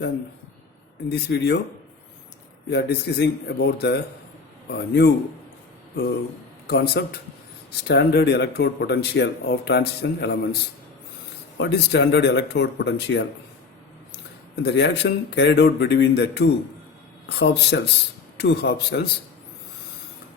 Then in this video we are discussing about the new concept, standard electrode potential of transition elements. What is standard electrode potential? When the reaction carried out between the two half cells,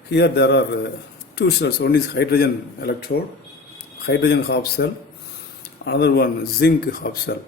here there are two cells. One is hydrogen electrode, hydrogen half cell, another one zinc half cell.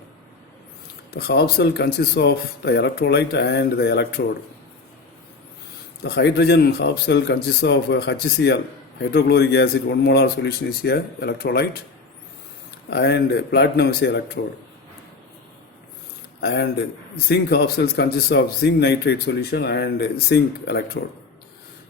The half cell consists of the electrolyte and the electrode. The hydrogen half cell consists of HCl, hydrochloric acid, 1 molar solution is here, electrolyte, and platinum is the electrode. And zinc half cells consists of zinc nitrate solution and zinc electrode.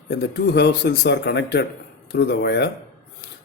When the two half cells are connected through the wire,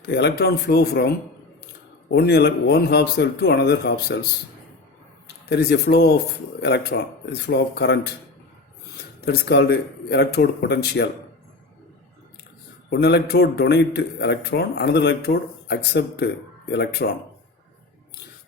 the electron flow from one half cell to another half cells. There is a flow of electron, there is flow of current. That is called electrode potential. One electrode donate electron, another electrode accept electron.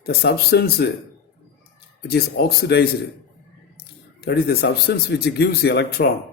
The substance which is oxidized, that is the substance which gives electron,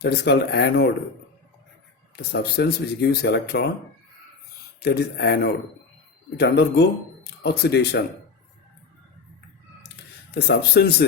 that is called anode. The substance which gives electron, that is anode. It undergo oxidation. The substance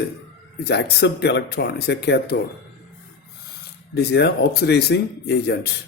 which accepts electron is a cathode. It is a oxidizing agent.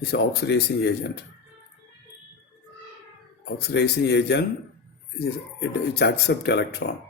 It is an oxidizing agent. Oxidizing agent it accepts electron.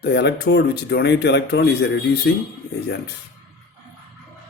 The electrode which donate electron is a reducing agent.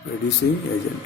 Reducing agent.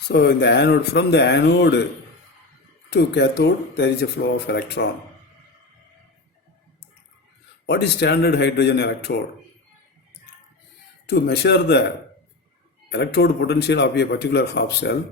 So in the anode, from the anode to cathode, there is a flow of electron. What is standard hydrogen electrode? To measure the electrode potential of a particular half cell,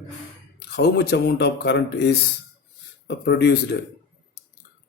how much amount of current is produced?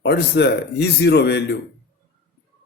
What is the E0 value?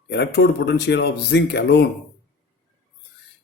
Electrode potential of zinc alone.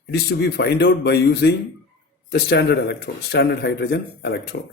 It is to be found out by using the standard electrode, standard hydrogen electrode.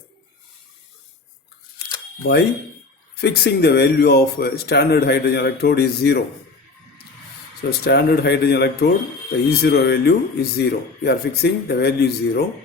By fixing the value of standard hydrogen electrode is 0. So standard hydrogen electrode, the E0 value is 0. We are fixing the value 0.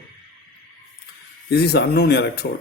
This is unknown electrode.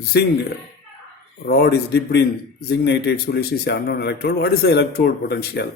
Zinc rod is dipped in zinc nitrate solution is unknown electrode. What is the electrode potential?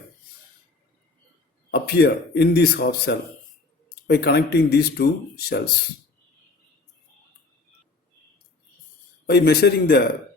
Appear in this half cell by connecting these two cells. By measuring the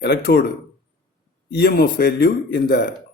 electrode EMF value in the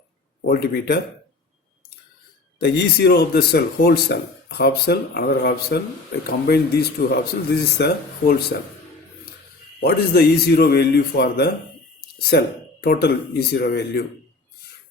voltmeter, the E0 of the cell, whole cell, half cell, another half cell, I combine these two half cells, this is the whole cell. What is the E0 value for the cell? Total E0 value.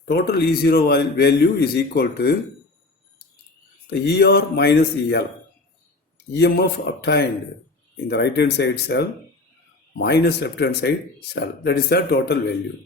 Total E0 value is equal to the ER minus EL. EMF obtained in the right hand side cell minus left hand side cell. That is the total value.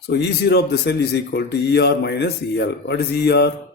So E0 of the cell is equal to ER minus EL. What is ER?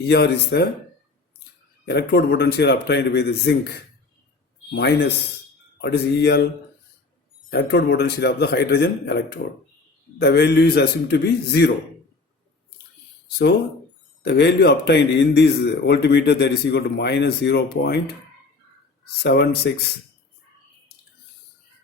ER is the electrode potential obtained by the zinc minus what is EL? Electrode potential of the hydrogen electrode. The value is assumed to be 0. So the value obtained in this voltmeter, that is equal to minus 0.76.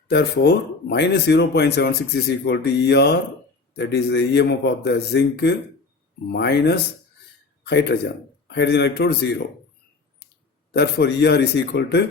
Therefore, minus 0.76 is equal to ER, that is the EMF of the zinc minus hydrogen. Hydrogen electrode 0. Therefore, ER is equal to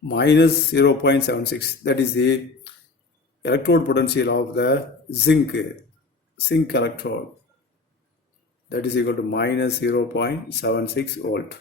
minus 0.76. That is the electrode potential of the zinc electrode. That is equal to minus 0.76 volt.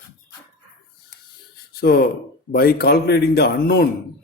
So, by calculating the unknown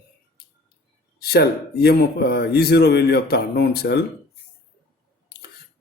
cell, EMF, E0 value of the unknown cell,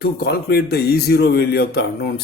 to calculate the E0 value of the unknown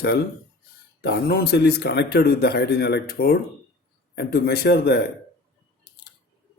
cell is connected with the hydrogen electrode, and to measure the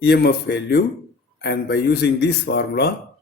EMF value, and by using this formula,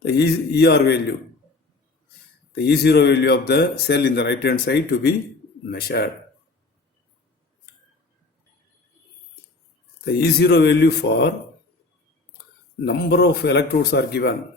the ER value, the E0 value of the cell in the right hand side to be measured. The E0 value for number of electrodes are given.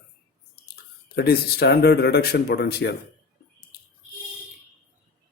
That is standard reduction potential.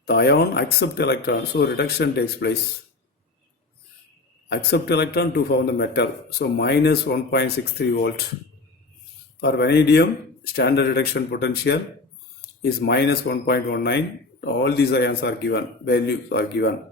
The ion accept electron, so reduction takes place. Accept electron to form the metal, so minus 1.63 volt. For vanadium, standard reduction potential is minus 1.19. All these ions are given, values are given.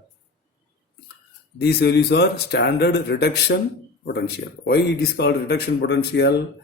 These values are standard reduction potential. Why it is called reduction potential?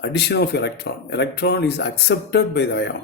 Addition of electron. Electron is accepted by the ion.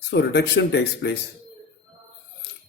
So reduction takes place.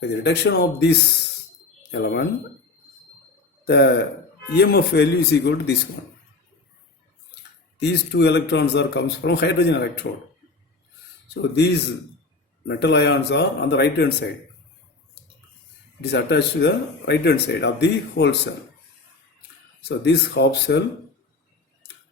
By the reduction of this element, the EMF value is equal to this one. These two electrons comes from hydrogen electrode. So these metal ions are on the right hand side. It is attached to the right hand side of the whole cell. So this half cell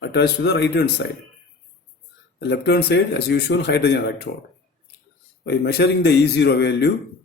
attached to the right hand side. The left hand side, as usual, hydrogen electrode. By measuring the E0 value,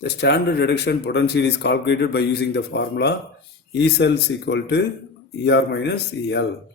the standard reduction potential is calculated by using the formula E cell is equal to ER minus EL.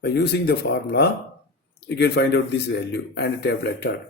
By using the formula, you can find out this value and tabulated.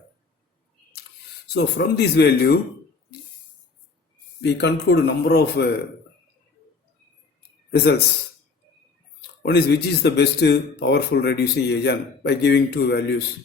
So from this value, we conclude a number of results. One is which is the best powerful reducing agent by giving two values.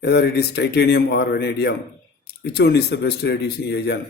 Whether it is titanium or vanadium, which one is the best reducing agent?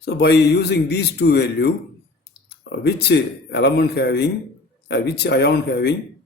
So by using these two values, which element having, which ion having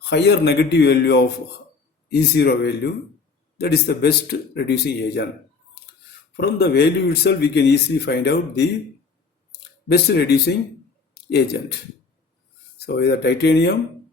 higher negative value of E0 value, that is the best reducing agent. From the value itself, we can easily find out the best reducing agent. So either titanium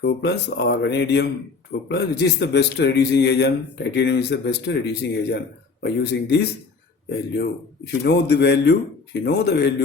2 plus or vanadium 2 plus, which is the best reducing agent? Titanium is the best reducing agent by using this value. If you know the value,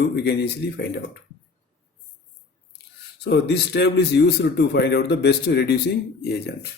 we can easily find out. So this table is used to find out the best reducing agent.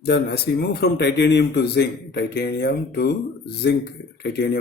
Then as we move from titanium to zinc, titanium,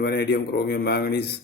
vanadium, chromium, manganese,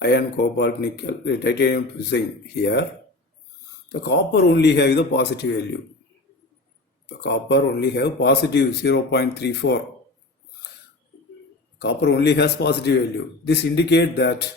iron, cobalt, nickel, titanium to zinc. Here, the copper only have the positive value. The copper only have positive 0.34. Copper only has positive value. This indicates that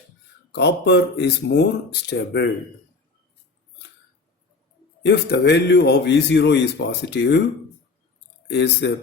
copper is more stable. If the value of E0 is positive, the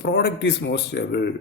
product is more stable.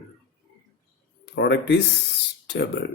Product is stable.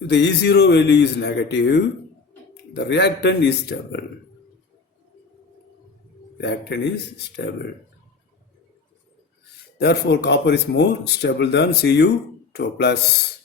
If the E0 value is negative, the reactant is stable. Reactant is stable. Therefore, copper is more stable than Cu2 plus.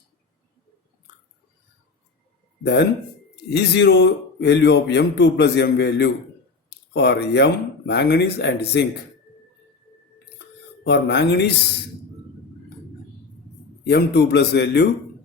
Then E0 value of M2 plus M value for M, manganese and zinc. For manganese, M2 plus value,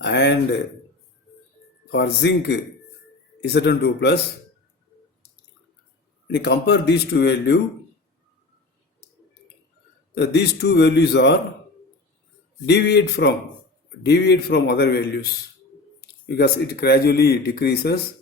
and for zinc, Zn2 plus. When you compare these two values, these two values are deviate from other values, because it gradually decreases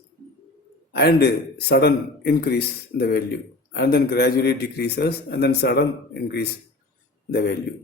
and sudden increase in the value, and then gradually decreases and then sudden increase in the value.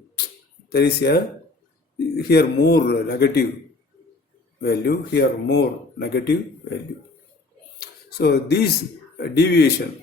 There is here more negative value, here more negative value. So this deviation,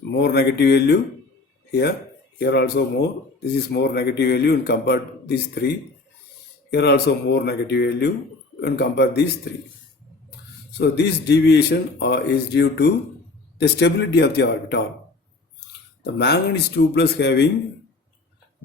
more negative value here also more, this is more negative value and compare these three. Here also more negative value and compare these three. So this deviation is due to the stability of the orbital. The manganese 2 plus having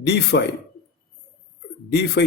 D5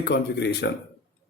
configuration,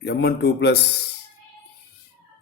Mn2 plus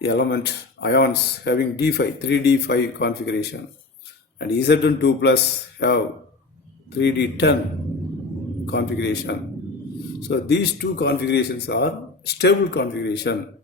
element ions having D5, 3D5 configuration, and Zn2 plus have 3D10 configuration. So these two configurations are stable configuration.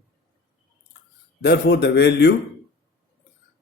Therefore, the value,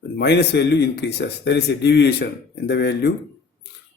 minus value increases. There is a deviation in the value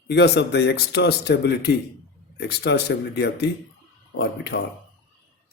because of the extra stability of the orbital.